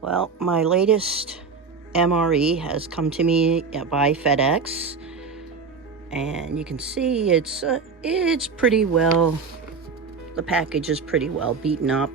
Well, my latest MRE has come to me by FedEx, and you can see it's pretty well, the package is pretty well beaten up.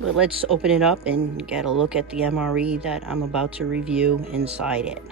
But let's open it up and get a look at the MRE that I'm about to review inside it.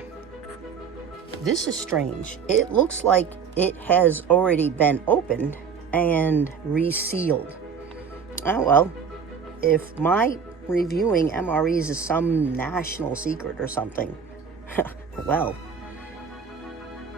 This is strange. It looks like it has already been opened and resealed. Oh well, if my reviewing MREs is some national secret or something, well,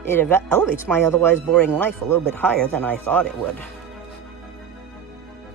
it elevates my otherwise boring life a little bit higher than I thought it would.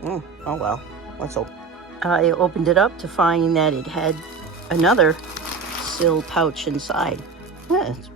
Oh well, let's open. I opened it up to find that it had another seal pouch inside. Yeah, it's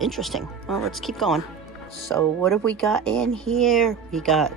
interesting. Well, let's keep going. So what have we got in here? We got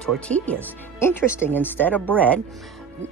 tortillas. Interesting, instead of bread.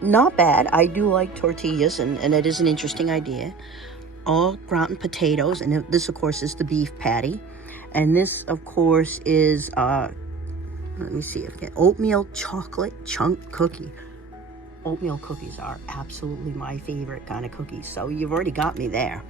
Not bad. I do like tortillas, and it is an interesting idea. All gratin potatoes, and this, of course, is the beef patty. And this, of course, is, let me see if I can, oatmeal chocolate chunk cookie. Oatmeal cookies are absolutely my favorite kind of cookies, so you've already got me there.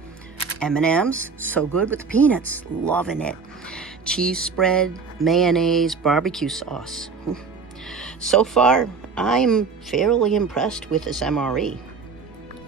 M&M's, so good with the peanuts. Loving it. Cheese spread, mayonnaise, barbecue sauce. So far, I'm fairly impressed with this MRE.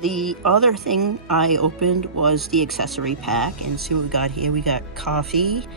The other thing I opened was the accessory pack, and see what we got here. We got coffee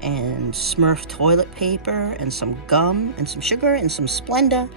and Smurf toilet paper and some gum and some sugar and some Splenda,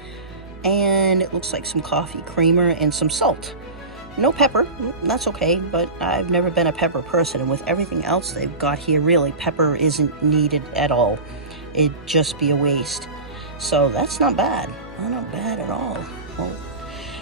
and it looks like some coffee creamer and some salt. No pepper, that's okay, but I've never been a pepper person, and with everything else they've got here, really, pepper isn't needed at all. It'd just be a waste. So that's not bad. Not bad at all. Well,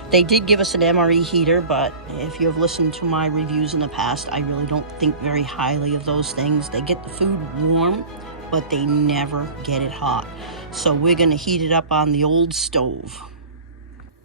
they did give us an MRE heater, but if you have listened to my reviews in the past, I really don't think very highly of those things. They get the food warm, but they never get it hot. So we're going to heat it up on the old stove.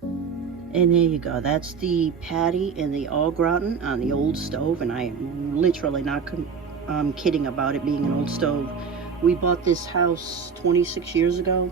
And there you go. That's the patty and the au gratin on the old stove, and I'm literally not kidding about it being an old stove. We bought this house 26 years ago.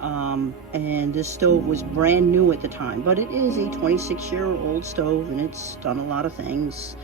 And this stove was brand new at the time, but it is a 26-year-old stove, and it's done a lot of things.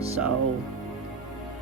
So,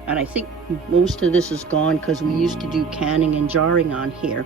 and I think most of this is gone because we used to do canning and jarring on here,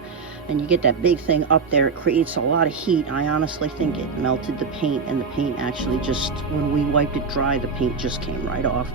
and you get that big thing up there. It creates a lot of heat. I honestly think it melted the paint, and the paint actually just, when we wiped it dry, the paint just came right off.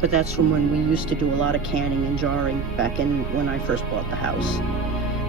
But that's from when we used to do a lot of canning and jarring back in when I first bought the house.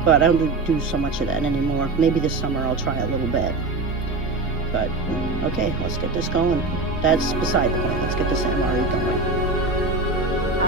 But I don't do so much of that anymore. Maybe this summer I'll try a little bit. But, okay, let's get this going. That's beside the point. Let's get this MRE going.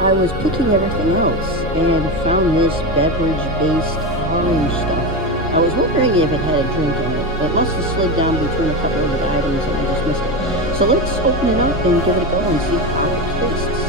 I was picking everything else and found this beverage-based orange stuff. I was wondering if it had a drink in it. It must have slid down between a couple of the items and I just missed it. So let's open it up and give it a go and see how it tastes.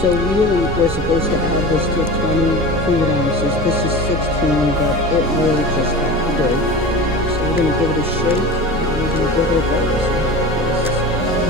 So really, we're supposed to add this to 20 food ounces. This is 16, but it really just got good. So we're going to give it a shake, and we're going to give it a go.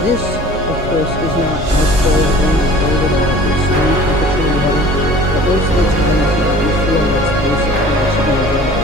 This, of course, is not as cold or extreme temperature or whatever, but most of the time, you feel it's basically going to get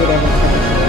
whatever temperature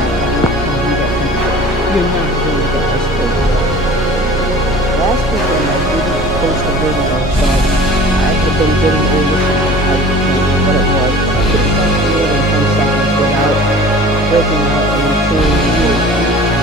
you're not going to get this cold. Last weekend, I didn't post a video, but I had been getting over what it was. I couldn't find more than 10 seconds without breaking out into really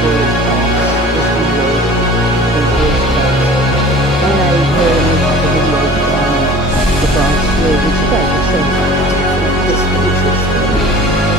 good talks, just videos and good stuff. And I heard about the video from the Bronx Slave, which you guys are showing this interesting.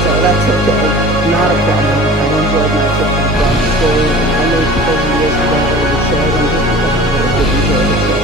So that's okay, not a problem. I enjoyed my trip to the Bronx Slave. I made people years ago that would share them just because I really did enjoy the trip.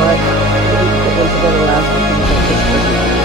But we put them together last week and I just wasn't right.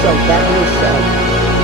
So that being said,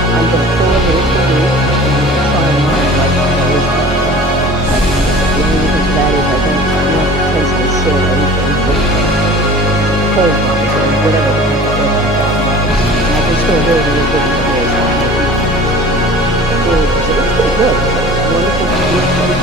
I'm going to pour a little for you and try mine like I always do. The only reason for that is I don't want to taste the shit or anything with cold ones or whatever the heck it is. And I can still hear the little bit of the voice on it. So it's pretty good. It's wonderful to eat and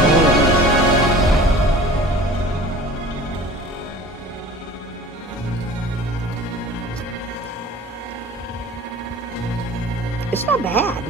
it's not bad.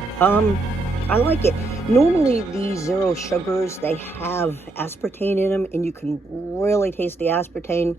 I like it. Normally these zero sugars, they have aspartame in them, and you can really taste the aspartame.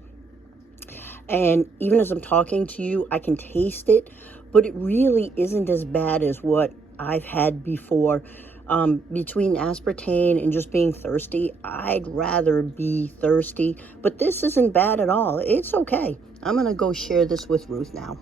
And even as I'm talking to you, I can taste it, but it really isn't as bad as what I've had before. Between aspartame and just being thirsty, I'd rather be thirsty, but this isn't bad at all. It's okay. I'm gonna go share this with Ruth now.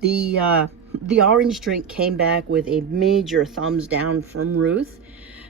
The orange drink came back with a major thumbs down from Ruth.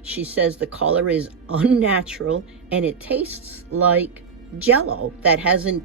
She says the color is unnatural and it tastes like Jello that hasn't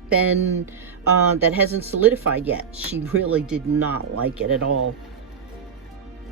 solidified yet. She really did not like it at all.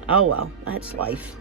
Oh well, that's life.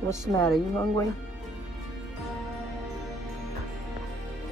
What's the matter? You hungry?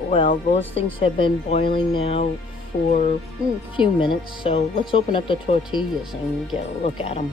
Well, those things have been boiling now for a few minutes, so let's open up the tortillas and get a look at them.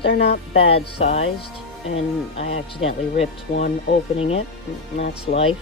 They're not bad sized, and I accidentally ripped one opening it, and that's life.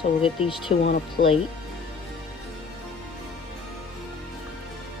So we'll get these two on a plate.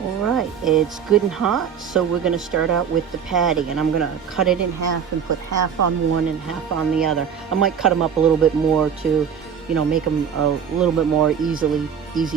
All right, it's good and hot, so we're gonna start out with the patty, and I'm gonna cut it in half and put half on one and half on the other. I might cut them up a little bit more to, you know, make them a little bit more easy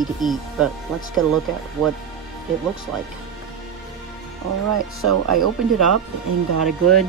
to eat, but let's get a look at what it looks like. All right, so I opened it up and got a good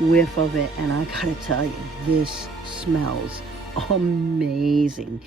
whiff of it, and I gotta tell you, this smells amazing.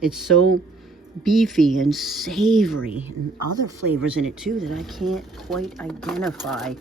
It's so beefy and savory, and other flavors in it too that I can't quite identify.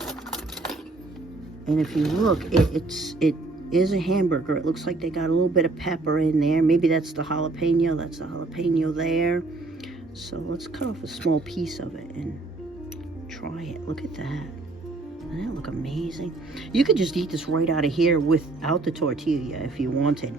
And if you look, it is a hamburger. It looks like they got a little bit of pepper in there. Maybe that's the jalapeno. That's the jalapeno there. So let's cut off a small piece of it and try it. Look at that. Doesn't that look amazing? You could just eat this right out of here without the tortilla if you wanted.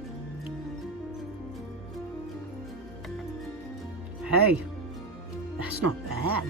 Hey, that's not bad.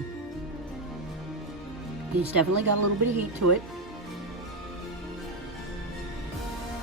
It's definitely got a little bit of heat to it.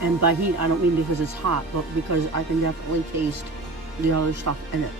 And by heat, I don't mean because it's hot, but because I can definitely taste the other stuff in it.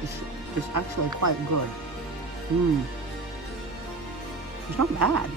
It's actually quite good. It's not bad.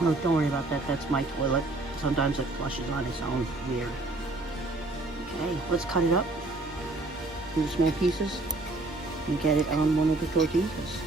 Look, don't worry about that. That's my toilet. Sometimes it flushes on its own. Weird. Okay, let's cut it up into small pieces and get it on one of the tortillas.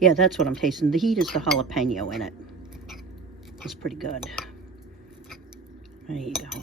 Yeah, that's what I'm tasting. The heat is the jalapeno in it. It's pretty good. There you go.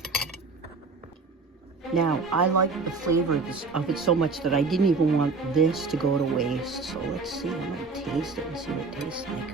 Now, I like the flavor of it so much that I didn't even want this to go to waste. So let's see. I'm going to taste it and see what it tastes like.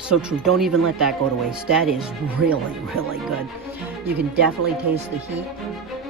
So true. Don't even let that go to waste. That is really, really good. You can definitely taste the heat,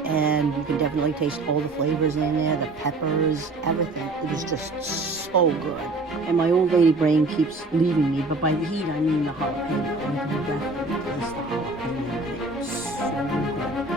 and you can definitely taste all the flavors in there, the peppers, everything. It is just so good. And my old lady brain keeps leaving me, but by the heat, I mean the jalapeno. You can definitely taste the jalapeno. It's so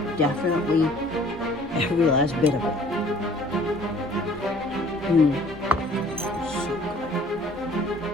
good. Definitely every last bit of it.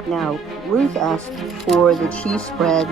Now, Ruth asked for the cheese spread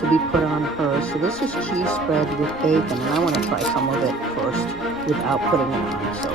to be put on hers. So this is cheese spread with bacon, and I want to try some of it first without putting it on. So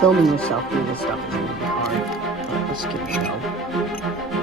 filming yourself do this stuff is a little bit hard. But let's give it a go.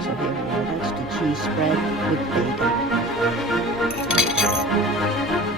So here we go. That's the cheese spread with bacon.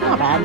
Not bad.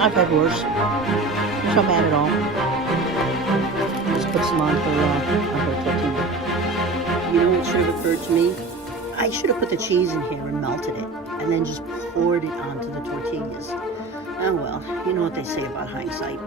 I've had worse. It's not bad at all. Just put some on her tortilla. You know what should have occurred to me? I should have put the cheese in here and melted it, and then just poured it onto the tortillas. Oh well, you know what they say about hindsight.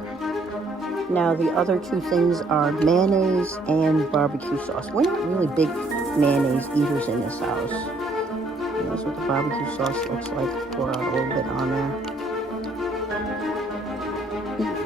Now the other two things are mayonnaise and barbecue sauce. We're not really big mayonnaise eaters in this house. And that's what the barbecue sauce looks like. Pour out a little bit on there.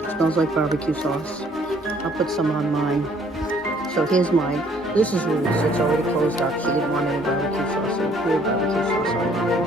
It smells like barbecue sauce. I'll put some on mine. So here's mine. This is Ruth's. It's already closed up. She didn't want any barbecue sauce, so we poured barbecue sauce on it.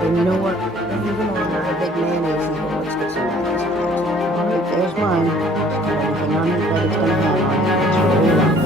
And you know what? Even though I'm not a big mayonnaise eater, let's get some mayonnaise on it. Alright, there's mine. Everything on it that it's going to have on it. Let's roll it up.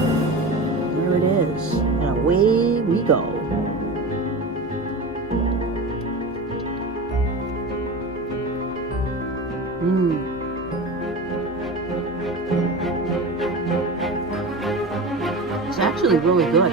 There it is. And away we go. really, really good.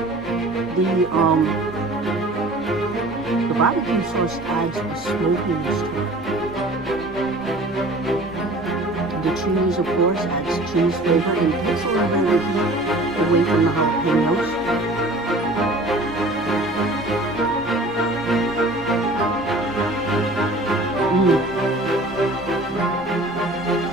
The barbecue sauce adds a smokiness to it. The cheese, of course, adds cheese flavor and it takes a little bit of the heat away from the jalapenos.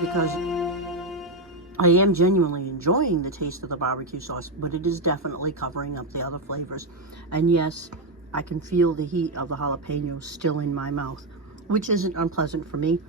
Because I am genuinely enjoying the taste of the barbecue sauce, but it is definitely covering up the other flavors. And yes, I can feel the heat of the jalapenos still in my mouth, which isn't unpleasant for me.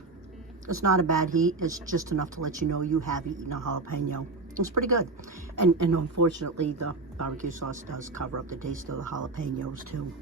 It's not a bad heat. It's just enough to let you know you have eaten a jalapeno. It's pretty good. And unfortunately, the barbecue sauce does cover up the taste of the jalapenos too.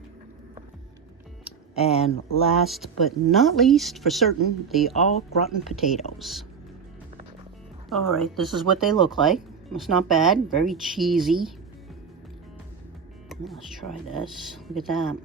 And last but not least, for certain, the au gratin potatoes. All right, this is what they look like. It's not bad, very cheesy. Let's try this. Look at that.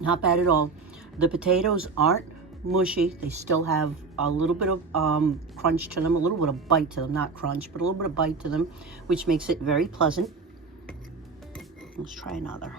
Not bad at all. The potatoes aren't mushy. They still have a little bit of crunch to them, a little bit of bite to them. Not crunch, but a little bit of bite to them, which makes it very pleasant. Let's try another.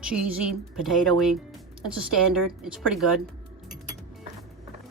Cheesy, potatoey. It's a standard. It's pretty good.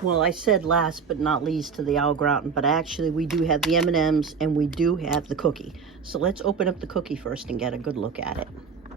Well, I said last but not least to the au gratin, but actually we do have the M&Ms and we do have the cookie. So let's open up the cookie first and get a good look at it.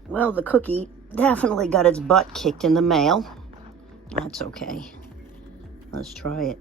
Well, the cookie definitely got its butt kicked in the mail. That's okay. Let's try it.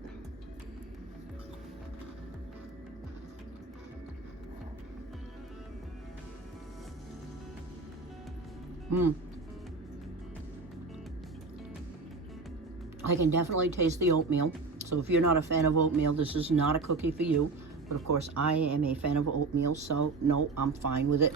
I can definitely taste the oatmeal. So if you're not a fan of oatmeal, this is not a cookie for you. But of course, I am a fan of oatmeal, so no, I'm fine with it.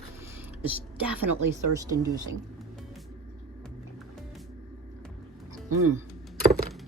It's definitely thirst-inducing.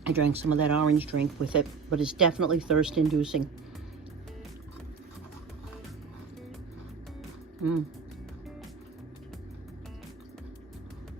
I drank some of that orange drink with it, but it's definitely thirst-inducing.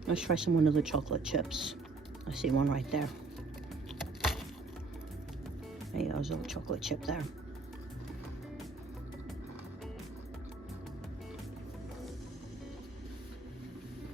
Let's try some of the chocolate chips. I see one right there. There you go, there's a little chocolate chip there.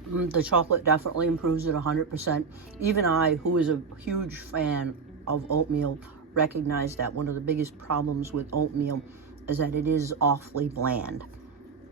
The chocolate definitely improves it 100%. Even I, who is a huge fan of oatmeal, recognize that one of the biggest problems with oatmeal is that it is awfully bland.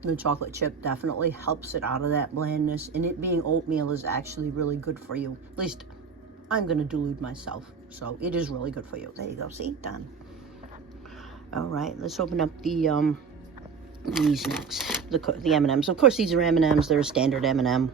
The chocolate chip definitely helps it out of that blandness, and it being oatmeal is actually really good for you. At least I'm going to delude myself. So it is really good for you. There you go. See? Done. All right. Let's open up the these next. The M&Ms. Of course, these are M&Ms. They're a standard M&M.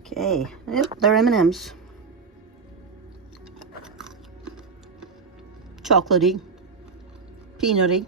Okay. Yep, they're M&Ms. Chocolatey. Peanutty.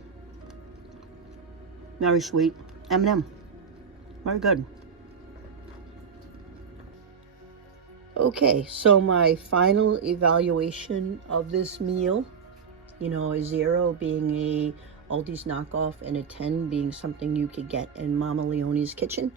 Very sweet. M&M. Very good. Okay, so my final evaluation of this meal, you know, a 0 being a Aldi's knockoff and a 10 being something you could get in Mama Leone's kitchen,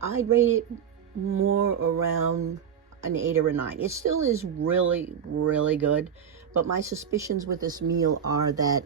I'd rate it more around an 8 or a 9. It still is really, really good, but my suspicions with this meal are that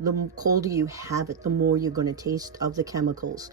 the colder you have it, the more you're going to taste of the chemicals.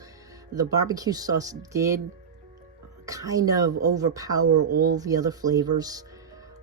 The barbecue sauce did kind of overpower all the other flavors.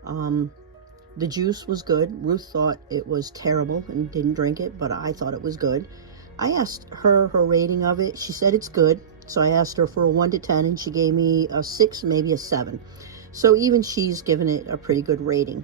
The juice was good. Ruth thought it was terrible and didn't drink it, but I thought it was good. I asked her rating of it. She said it's good. So I asked her for a 1 to 10 and she gave me a 6, maybe a 7. So even she's given it a pretty good rating.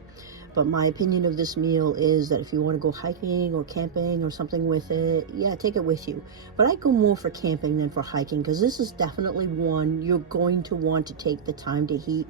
But my opinion of this meal is that if you want to go hiking or camping or something with it, yeah, take it with you. But I go more for camping than for hiking, because this is definitely one you're going to want to take the time to heat.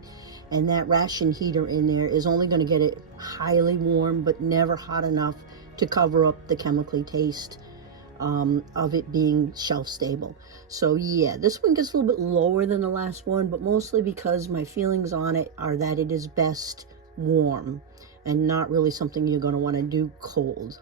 And that ration heater in there is only going to get it highly warm, but never hot enough to cover up the chemically taste. of it being shelf stable. So yeah, this one gets a little bit lower than the last one, but mostly because my feelings on it are that it is best warm and not really something you're going to want to do cold.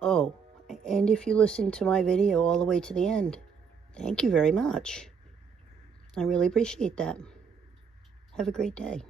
Oh, and if you listen to my video all the way to the end, thank you very much. I really appreciate that. Have a great day.